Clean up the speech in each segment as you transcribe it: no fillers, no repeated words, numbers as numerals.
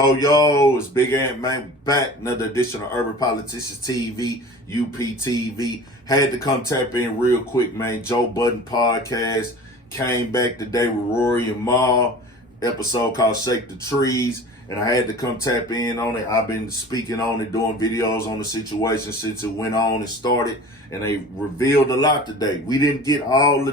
Yo, it's Big Ant Man back. Another edition of Urban Politicians TV, UPTV. Had to come tap in real quick, man. Joe Budden Podcast came back today with Rory and Mal. Episode called Shake the Trees. And I had to come tap in on it. I've been speaking on it, doing videos on the situation since it went on and started. And they revealed a lot today. We didn't get all the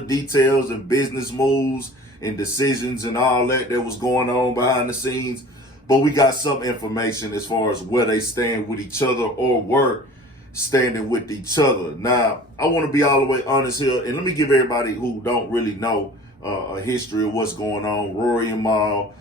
details and business moves and decisions and all that was going on behind the scenes. But we got some information as far as where they stand with each other or were standing with each other. Now, I want to be all the way honest here, and let me give everybody who don't really know a history of what's going on. Rory and Mal,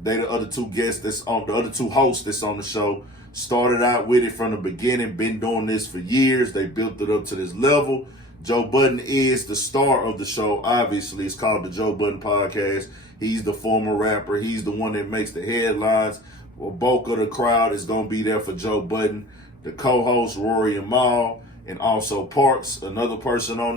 they the other two guests that's on, the other two hosts that's on the show, started out with it from the beginning, been doing this for years. They built it up to this level. Joe Budden is the star of the show, obviously. It's called the Joe Budden Podcast. He's the former rapper. He's the one that makes the headlines. Well, bulk of the crowd is going to be there for Joe Budden. The co-host, Rory and Mal, and also Parks, another person on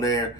there.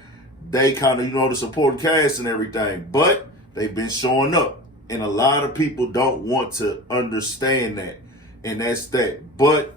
They kind of, the supporting cast and everything. But they've been showing up. And a lot of people don't want to understand that. And that's that. But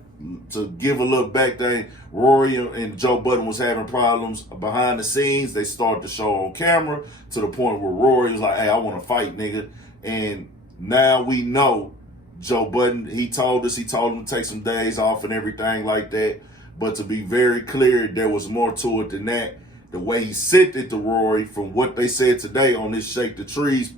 to give a little back thing, Rory and Joe Budden was having problems behind the scenes. They started the show on camera to the point where Rory was like, hey, I want to fight, nigga. And now we know Joe Budden, he told him to take some days off and everything like that. But to be very clear, there was more to it than that. The way he sent it to Rory, from what they said today on this Shake the Trees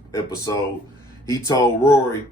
episode, he told Rory,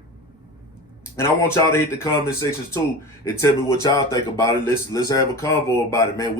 and I want y'all to hit the comment sections too and tell me what y'all think about it. Let's have a convo about it, man.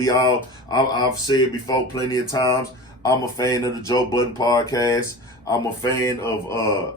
I've said before plenty of times, I'm a fan of the Joe Budden Podcast. I'm a fan of,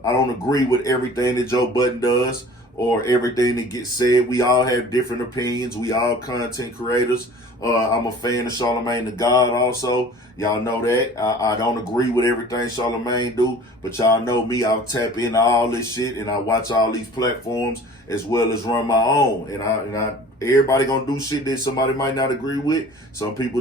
I don't agree with everything that Joe Budden does or everything that gets said. We all have different opinions. We all content creators. I'm a fan of Charlamagne the God also. Y'all know that. I don't agree with everything Charlamagne do, but y'all know me. I'll tap into all this shit and I watch all these platforms as well as run my own. And I everybody gonna do shit that somebody might not agree with. Some people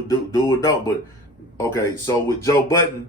do or don't. But okay, so with Joe Budden,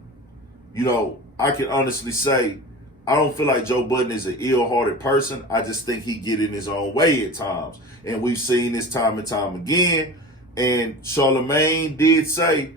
I can honestly say I don't feel like Joe Budden is an ill-hearted person. I just think he get in his own way at times. And we've seen this time and time again. And Charlamagne did say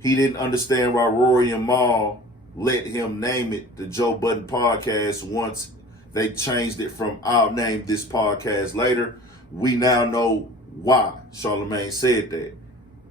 he didn't understand why Rory and Mal let him name it the Joe Budden Podcast once they changed it from I'll name this podcast later. We now know why Charlamagne said that.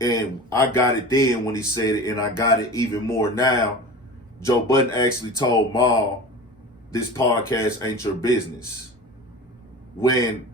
And I got it then when he said it, and I got it even more now. Joe Budden actually told Mal, this podcast ain't your business. When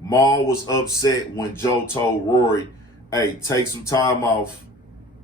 Mal was upset when Joe told Rory, hey, take some time off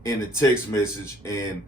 in the text message, and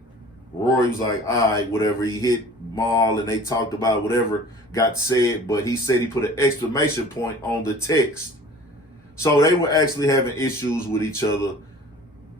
Rory was like, all right, whatever. He hit Mal and they talked about whatever got said, but he said he put an exclamation point on the text. So they were actually having issues with each other.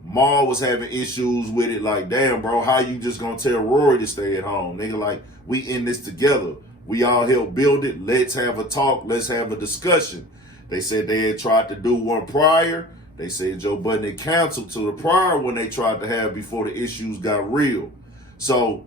Mal was having issues with it, like, damn, bro, how you just gonna tell Rory to stay at home? Nigga, like, we in this together. We all help build it. Let's have a talk. Let's have a discussion. They said they had tried to do one prior. They said Joe Budden had canceled to the prior one they tried to have before the issues got real. So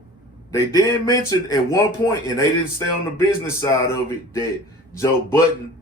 they did mention at one point, and they didn't stay on the business side of it, that Joe Budden,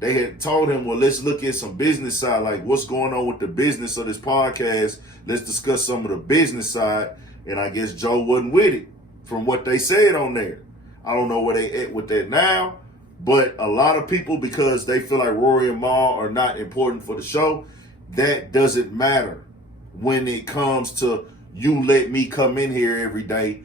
they had told him, well, let's look at some business side, like what's going on with the business of this podcast. Let's discuss some of the business side. And I guess Joe wasn't with it from what they said on there. I don't know where they at with that now, but a lot of people, because they feel like Rory and Mal are not important for the show, that doesn't matter when it comes to you let me come in here every day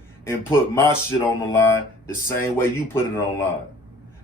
and put my shit on the line the same way you put it online.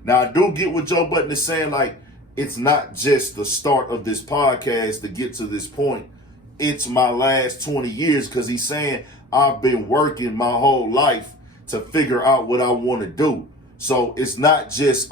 Now, I do get what Joe Budden is saying, like, it's not just the start of this podcast to get to this point. It's my last 20 years, because he's saying I've been working my whole life to figure out what I want to do. So it's not just,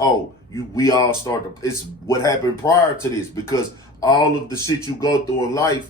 we all start it's what happened prior to this, because all of the shit you go through in life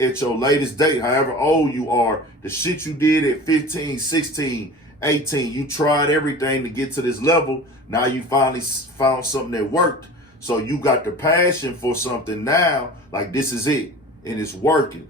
at your latest date, however old you are, the shit you did at 15, 16, 18, you tried everything to get to this level. Now you finally found something that worked. So you got the passion for something now, like this is it, and it's working.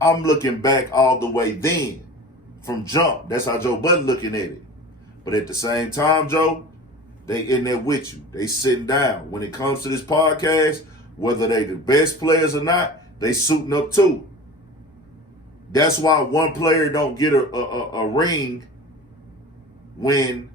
I'm looking back all the way then, from jump. That's how Joe Budden looking at it. But at the same time, Joe, They in there with you. They sitting down. When it comes to this podcast, whether they the best players or not, they suiting up too. That's why one player don't get a ring when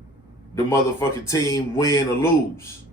the motherfucking team win or lose.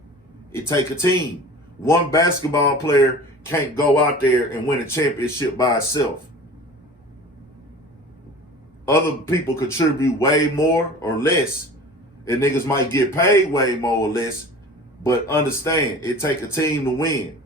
It take a team. One basketball player can't go out there and win a championship by itself. Other people contribute way more or less, and niggas might get paid way more or less, but understand, it take a team to win.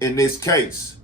In this case,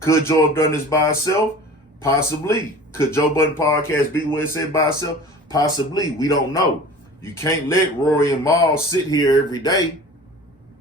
could Joe have done this by himself? Possibly. Could Joe Budden Podcast be where it's at by itself? Possibly. We don't know. You can't let Rory and Mal sit here every day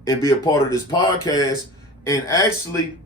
and be a part of this podcast and actually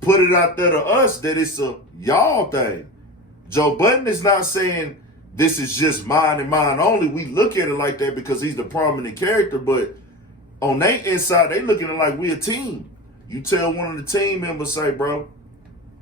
put it out there to us that it's a y'all thing. Joe Budden is not saying this is just mine and mine only. We look at it like that because he's the prominent character, but on their inside, they looking at it like we a team. You tell one of the team members, say, bro,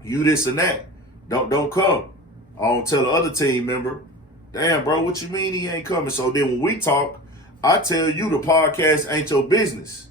you this and that. Don't come. I don't tell the other team member, damn, bro, what you mean he ain't coming? So then when we talk, I tell you the podcast ain't your business.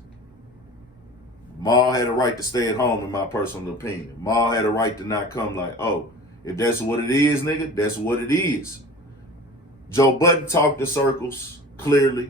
Mal had a right to stay at home, in my personal opinion. Mal had a right to not come like, oh, if that's what it is, nigga, that's what it is. Joe Budden talked in circles, clearly.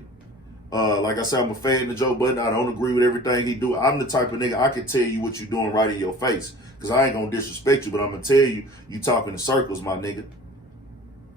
Like I said, I'm a fan of Joe Budden. I don't agree with everything he do. I'm the type of nigga, I can tell you what you're doing right in your face. Because I ain't going to disrespect you, but I'm going to tell you, you talking in circles, my nigga.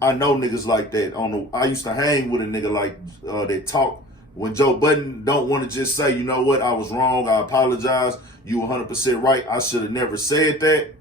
I know niggas like that. I used to hang with a nigga like that talk. When Joe Budden don't want to just say, you know what, I was wrong, I apologize, you 100% right, I should have never said that.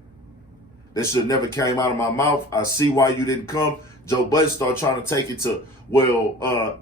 That should have never came out of my mouth. I see why you didn't come. Joe Budden started trying to take it to,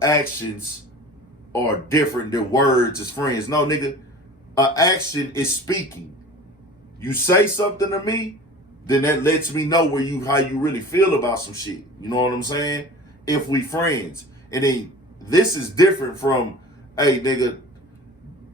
actions are different than words as friends. No, nigga, action is speaking. You say something to me, then that lets me know how you really feel about some shit. You know what I'm saying? If we friends. And then this is different from, hey, nigga,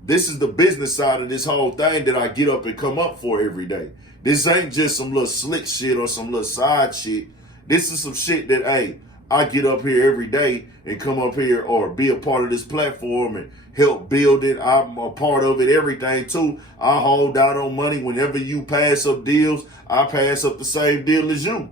this is the business side of this whole thing that I get up and come up for every day. This ain't just some little slick shit or some little side shit. This is some shit that, hey, I get up here every day and come up here or be a part of this platform and help build it. I'm a part of it, everything too. I hold out on money. Whenever you pass up deals, I pass up the same deal as you.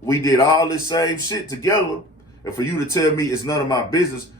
We did all this same shit together. And for you to tell me it's none of my business,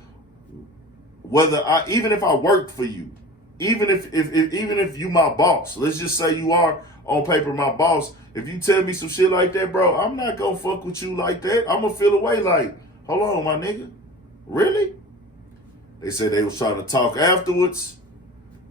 even if I worked for you, even if you my boss, let's just say you are on paper my boss, if you tell me some shit like that, bro, I'm not gonna fuck with you like that. I'm gonna feel away like, hold on, my nigga. Really? They said they was trying to talk afterwards.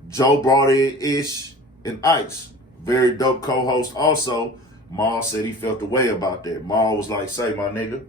Joe brought in Ish and Ice. Very dope co-host also. Mal said he felt the way about that. Mal was like, say, my nigga,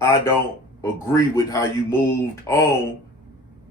I don't agree with how you moved on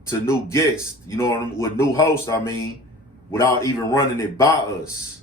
to new guests. You know what I mean? With new hosts, I mean, without even running it by us.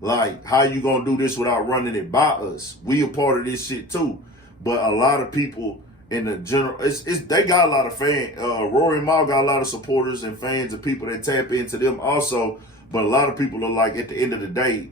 Like, how you gonna do this without running it by us? We a part of this shit too. But a lot of people in the general, they got a lot of fans. Rory Mal got a lot of supporters and fans and people that tap into them also. But a lot of people are like, at the end of the day,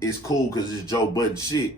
it's cool because it's Joe Budden shit.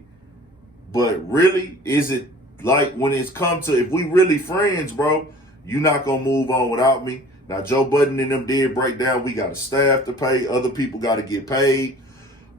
But really, is it like when it's come to, if we really friends, bro, you not gonna move on without me? Now, Joe Budden and them did break down. We got a staff to pay. Other people got to get paid.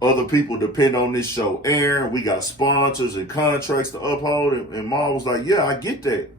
Other people depend on this show airing. We got sponsors and contracts to uphold. And Mal was like, yeah, I get that.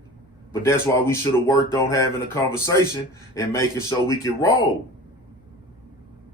But that's why we should have worked on having a conversation and making sure we can roll.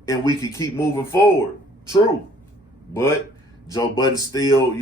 And we can keep moving forward. True. But Joe Budden still,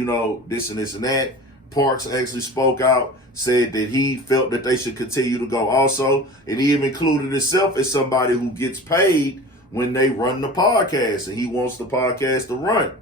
this and this and that. Parks actually spoke out, said that he felt that they should continue to go also. And he even included himself as somebody who gets paid when they run the podcast, and he wants the podcast to run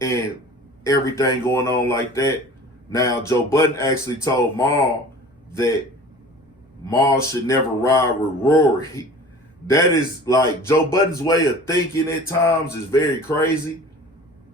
and everything going on like that. Now, Joe Budden actually told Mal that Mal should never ride with Rory. That is like, Joe Budden's way of thinking at times is very crazy.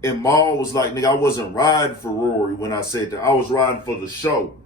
And Mal was like, nigga, I wasn't riding for Rory when I said that. I was riding for the show.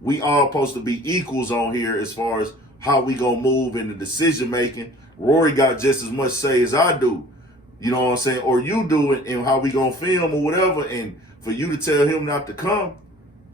We all supposed to be equals on here as far as how we gonna move in the decision making. Rory got just as much say as I do, you know what I'm saying, or you do it, and how we gonna film or whatever. And for you to tell him not to come,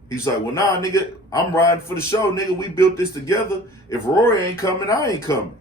he's like, well, nah, nigga, I'm riding for the show, nigga. We built this together. If Rory ain't coming, I ain't coming.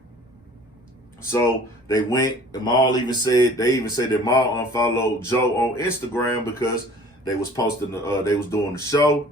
So they went, and Mal even said that Mal unfollowed Joe on Instagram because they was posting they was doing the show.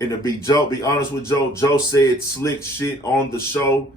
And to be honest with Joe said slick shit on the show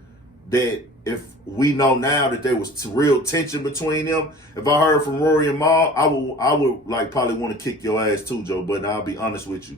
that if we know now that there was real tension between them, if I heard from Rory and Mal, I would like probably want to kick your ass too, Joe. But I'll be honest with you.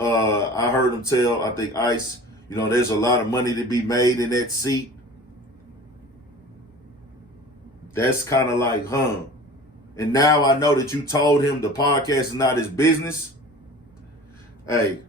I heard him tell, I think Ice, there's a lot of money to be made in that seat. That's kind of like, And now I know that you told him the podcast is not his business. Hey,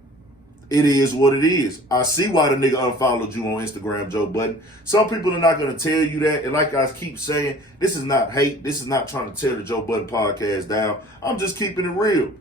it is what it is. I see why the nigga unfollowed you on Instagram, Joe Budden. Some people are not going to tell you that. And like I keep saying, this is not hate. This is not trying to tear the Joe Budden podcast down. I'm just keeping it real.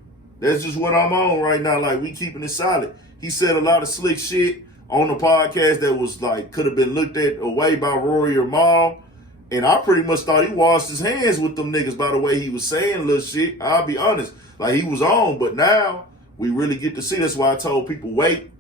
That's just what I'm on right now. Like, we keeping it solid. He said a lot of slick shit on the podcast that was like, could have been looked at away by Rory or Mal. And I pretty much thought he washed his hands with them niggas by the way he was saying little shit. I'll be honest. Like, he was on, but now we really get to see. That's why I told people, wait.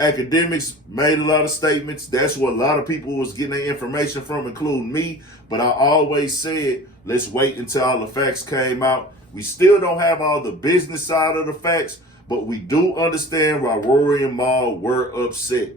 Academics made a lot of statements. That's what a lot of people was getting their information from, including me. But I always said, let's wait until all the facts came out. We still don't have all the business side of the facts, but we do understand why Rory and Mal were upset.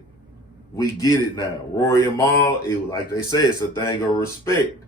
We get it now. Rory and Mal, like they say, it's a thing of respect.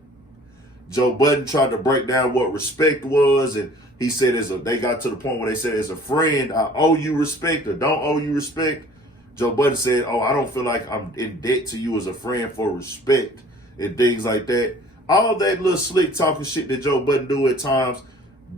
Joe Budden tried to break down what respect was, and he said they got to the point where they said, as a friend, I owe you respect or don't owe you respect. Joe Budden said, I don't feel like I'm in debt to you as a friend for respect and things like that. All that little slick talking shit that Joe Budden do at times,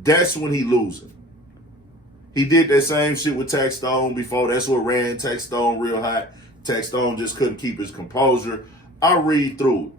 that's when he losing. He did that same shit with Tax Stone before. That's what ran Tax Stone real hot. Tax Stone just couldn't keep his composure. I read through it.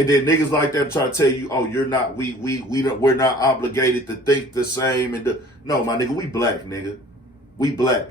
And then niggas like that try to tell you, you're not, we're not obligated to think the same. No, my nigga, we black, nigga. We black.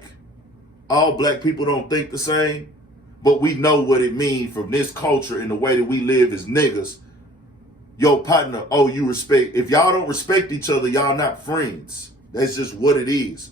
All black people don't think the same, but we know what it means from this culture and the way that we live as niggas. Your partner owe you respect. If y'all don't respect each other, y'all not friends. That's just what it is.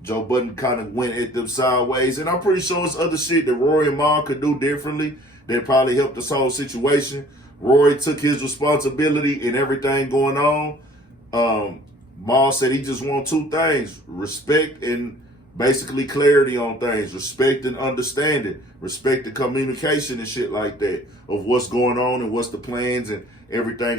Joe Budden kind of went at them sideways, and I'm pretty sure it's other shit that Rory and Mal could do differently that probably helped this whole situation. Rory took his responsibility in everything going on. Mal said he just want two things: respect and basically clarity on things, respect and understanding, respect and communication and shit like that of what's going on and what's the plans and everything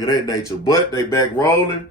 of that nature. But they back rolling.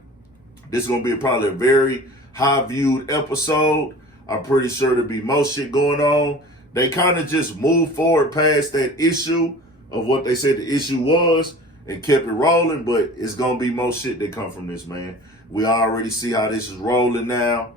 This is going to be probably a very high-viewed episode. I'm pretty sure there'll be more shit going on. They kind of just moved forward past that issue of what they said the issue was and kept it rolling, but it's going to be more shit that come from this, man. We already see how this is rolling now.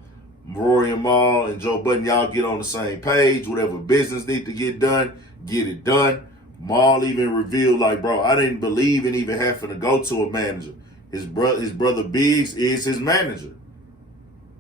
Rory and Mal and Joe Budden, y'all get on the same page. Whatever business need to get done, get it done. Mal even revealed, like, bro, I didn't believe in even having to go to a manager. His brother Biggs is his manager.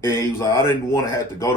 And he was like, I don't want to have to go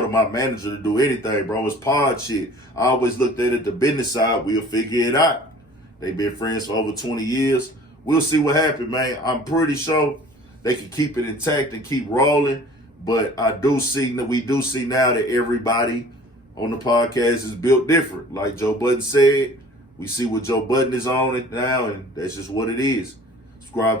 to my manager to do anything, bro. It's pod shit. I always looked at it the business side. We'll figure it out. They've been friends for over 20 years. We'll see what happens, man. I'm pretty sure they can keep it intact and keep rolling. But we do see now that everybody on the podcast is built different. Like Joe Budden said, we see what Joe Budden is on it now, and that's just what it is. Subscribe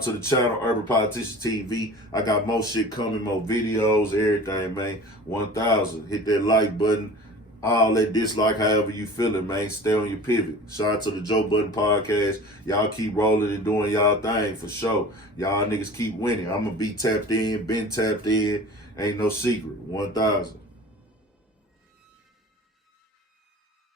to the channel, Urban Politician TV. I got more shit coming, more videos, everything, man. 1,000. Hit that like button. All that dislike, however you feeling, man. Stay on your pivot. Shout out to the Joe Budden Podcast. Y'all keep rolling and doing y'all thing for sure. Y'all niggas keep winning. I'm going to be tapped in, been tapped in. Ain't no secret. 1,000.